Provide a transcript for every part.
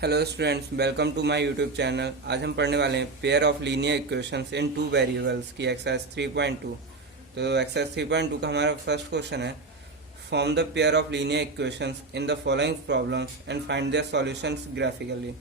Hello students, welcome to my YouTube channel. आज हम पढ़ने वाले हैं pair of linear equations in two variables की एक्सरसाइज 3.2। तो एक्सरसाइज 3.2 का हमारा फर्स्ट क्वेश्चन है, form the pair of linear equations in the following problems and find their solutions graphically.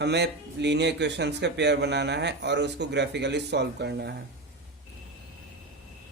हमें लीनियर इक्वेशंस का पेयर बनाना है और उसको ग्राफिकली सॉल्व करना है।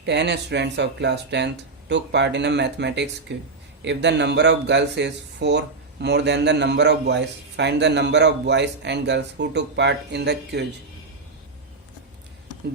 10 students of class 10th took part in a mathematics quiz. If the number of girls is 4 more than the number of boys, find the number of boys and girls who took part in the quiz.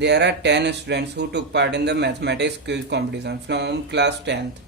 There are 10 students who took part in the mathematics quiz competition from class 10th.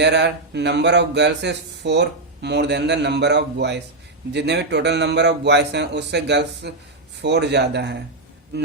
There are number of girls is 4 more than the number of boys. जितने भी total number of boys हैं उससे girls 4 ज़्यादा हैं.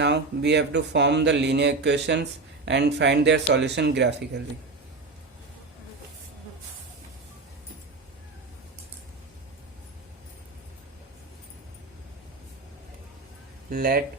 Now we have to form the linear equations and find their solution graphically. Let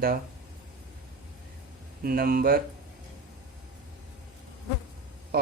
the number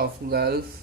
of girls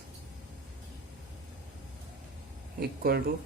equal to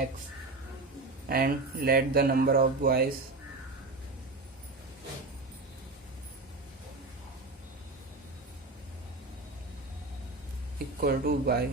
x and let the number of boys equal to y.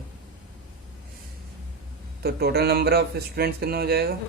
तो total number of students कितना हो जाएगा?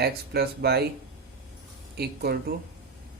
x plus y equal to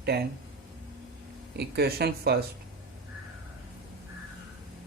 10. Equation first.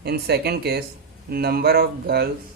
In second case number of girls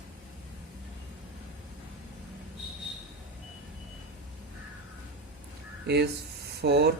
is 4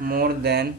more than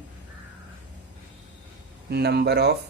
number of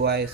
boys.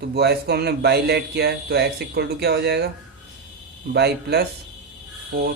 तो boys को हमने by late किया है तो x इक्वल टू क्या हो जाएगा? Y plus 4.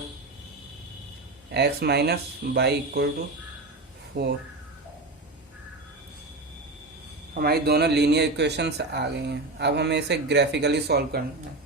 x minus y equal to 4. हमारी दोनों लीनियर इक्वेशंस आ गई हैं. अब हमें इसे ग्राफिकली सॉल्व करना है.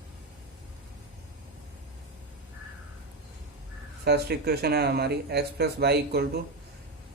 फर्स्ट इक्वेशन है हमारी x plus y equal to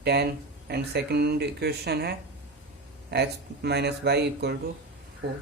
10 and second equation है x minus y equal to 4.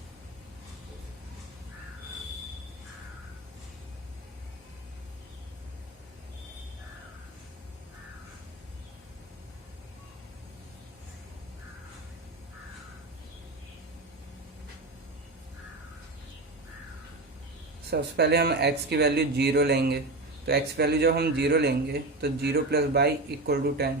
सबसे पहले हम x की वैल्यू 0 लेंगे. तो x की वैल्यू जब हम 0 लेंगे तो 0 plus y equal to 10.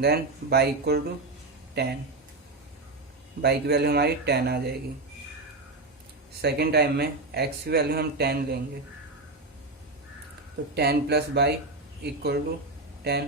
Then y equal to 10. Y की वैल्यू हमारी 10 आ जाएगी. सेकेंड टाइम में x की वैल्यू हम 10 लेंगे तो 10 plus y equal to 10.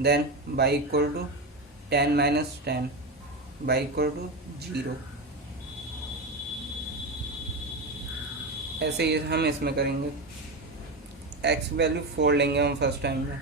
Then y equal to 10 minus 10. Y equal to 0. ऐसे ही हम इसमें करेंगे. x वैल्यू 4 लेंगे हम फर्स्ट टाइम में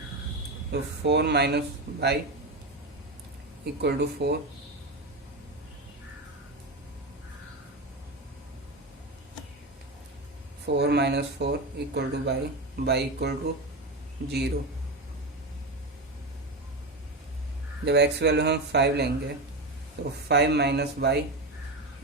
तो 4 minus y equal to 4. Four minus 4 equal to y. Y equal to 0. जब x वैल्यू हम 5 लेंगे तो 5 minus y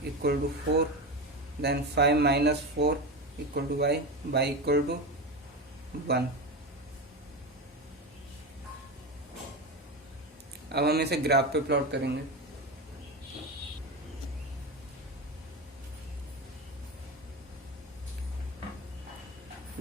equal to 4. Then 5 minus 4 equal to y. Y equal to 1. अब हम इसे ग्राफ पे प्लॉट करेंगे.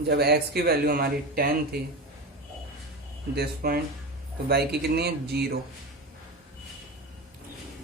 जब x की वैल्यू हमारी 10 थी दिस पॉइंट तो y की कितनी है? 0.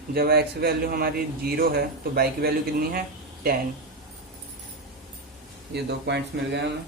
जब x की वैल्यू हमारी 0 है तो y की वैल्यू कितनी है? 10. ये 2 पॉइंट्स मिल गए हमें.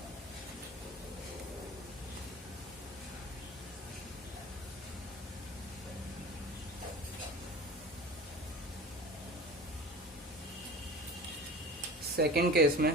सेकेंड केस में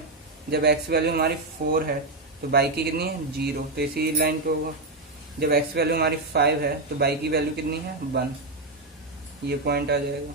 जब x वैल्यू हमारी 4 है तो y की कितनी है? 0. तो इसी लाइन पे होगा. जब x वैल्यू हमारी 5 है तो y की वैल्यू कितनी है? 1. ये पॉइंट आ जाएगा.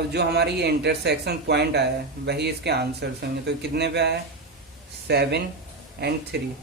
अब जो हमारी ये इंटरसेक्शन पॉइंट आया है वही इसके आंसर्स होंगे। तो कितने पे आया है? 7 and 3।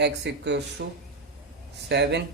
x equals to 7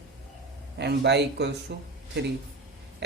and y equals to 3।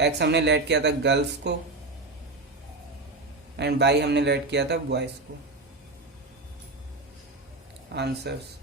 x हमने लेट किया था गर्ल्स को एंड y हमने लेट किया था बॉयज को। आंसर्स।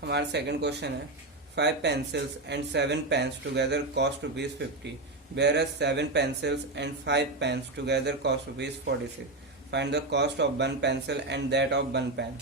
हमारा सेकंड क्वेश्चन है 5 pencils and 7 pens together cost ₹50, whereas 7 pencils and 5 pens together cost ₹46. Find the cost of one pencil and that of one pen.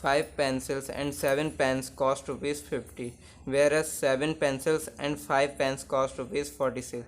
5 pencils and 7 pens cost ₹50, whereas 7 pencils and 5 pens cost ₹46.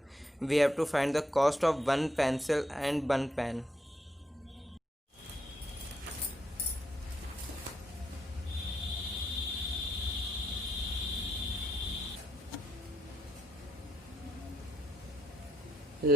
We have to find the cost of one pencil and one pen.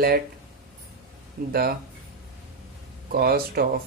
Let the cost of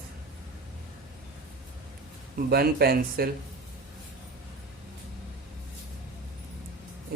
one pencil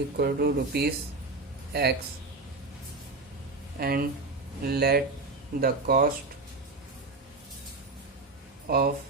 equal to ₹X and let the cost of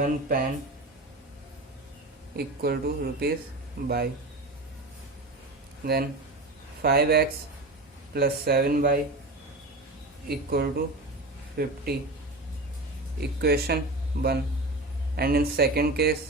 one pen equal to ₹Y. Then 5x plus 7y equal to 50, equation 1. And in second case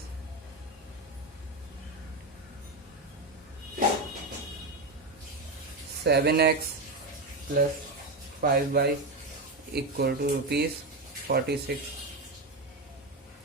7x plus 5y equal to ₹46,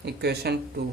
equation 2।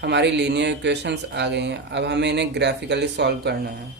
हमारी linear equations आ गई हैं। अब हमें इन्हें graphically solve करना है।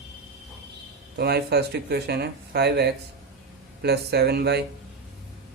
तो हमारी फर्स्ट इक्वेशन है 5x plus 7y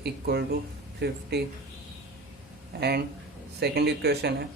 equal to 50 and second equation है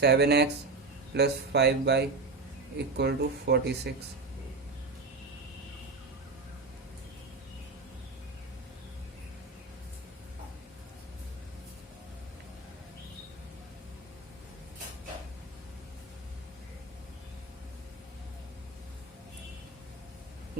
7x plus 5y equal to 46।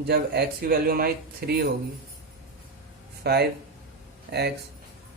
जब x की वैल्यू हमारी 3 होगी 5x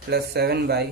plus 7y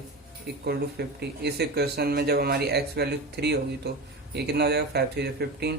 equal to 50। इस इक्वेशन में जब हमारी x वैल्यू 3 होगी तो ये कितना हो जाएगा 5 3 15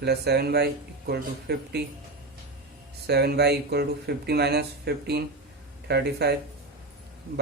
plus 7y equal to 50, 7y equal to 50 minus 15 35,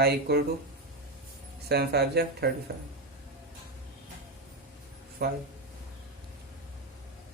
y equal to 7 5 जा 35 5।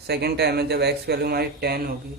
सेकेंड टाइम में जब x वैल्यू हमारी 10 होगी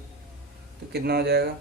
तो कितना हो जाएगा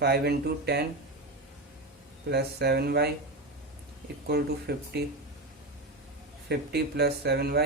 5 into 10 plus 7y equal to 50, 50 plus 7y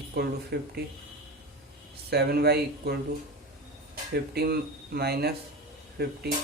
equal to 50, 7y equal to 50 minus 50,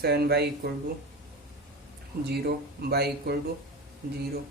7y equal to 0, y equal to 0।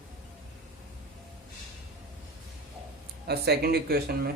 अब सेकेंड इक्वेशन में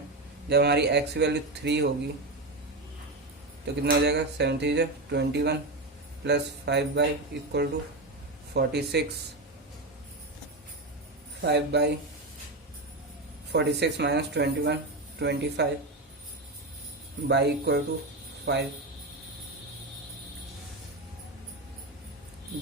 जब हमारी x की वैल्यू 3 होगी तो कितना हो जाएगा 7 3 21 plus 5y equal to 46, 5y 46 minus 21 25, y equal to 5।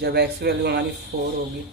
जब x की वैल्यू हमारी 4 होगी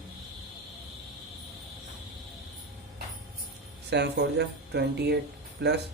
7 4 जा 28 plus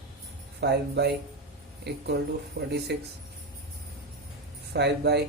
5y equal to 46, 5y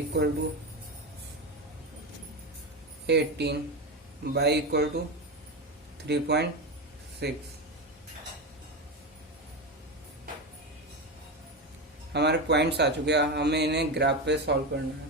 equal to 18, y equal to 3.6। हमारे पॉइंट्स आ चुके हैं, हमें इन्हें ग्राफ पे सॉल्व करना है।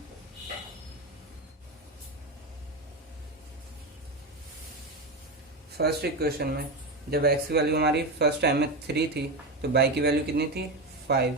फर्स्ट इक्वेशन में जब x की वैल्यू हमारी फर्स्ट टाइम में 3 थी तो y की वैल्यू कितनी थी 5।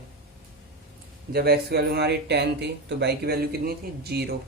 जब x की वैल्यू हमारी 10 थी तो y की वैल्यू कितनी थी 0।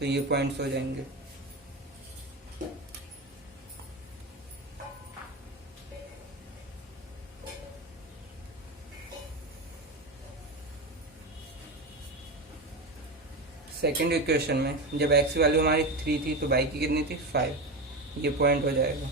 तो ये पॉइंट्स हो जाएंगे। सेकेंड इक्वेशन में जब x की वैल्यू हमारी 3 थी तो y की कितनी थी 5, ये पॉइंट हो जाएगा।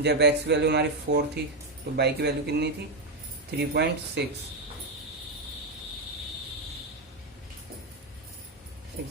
जब x की वैल्यू हमारी 4 थी तो y की वैल्यू कितनी थी 3.6,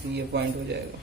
ये पॉइंट हो जाएगा।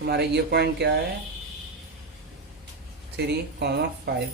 हमारा ये पॉइंट क्या है 3,5।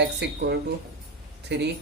x equal to 3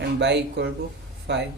and y equal to 5।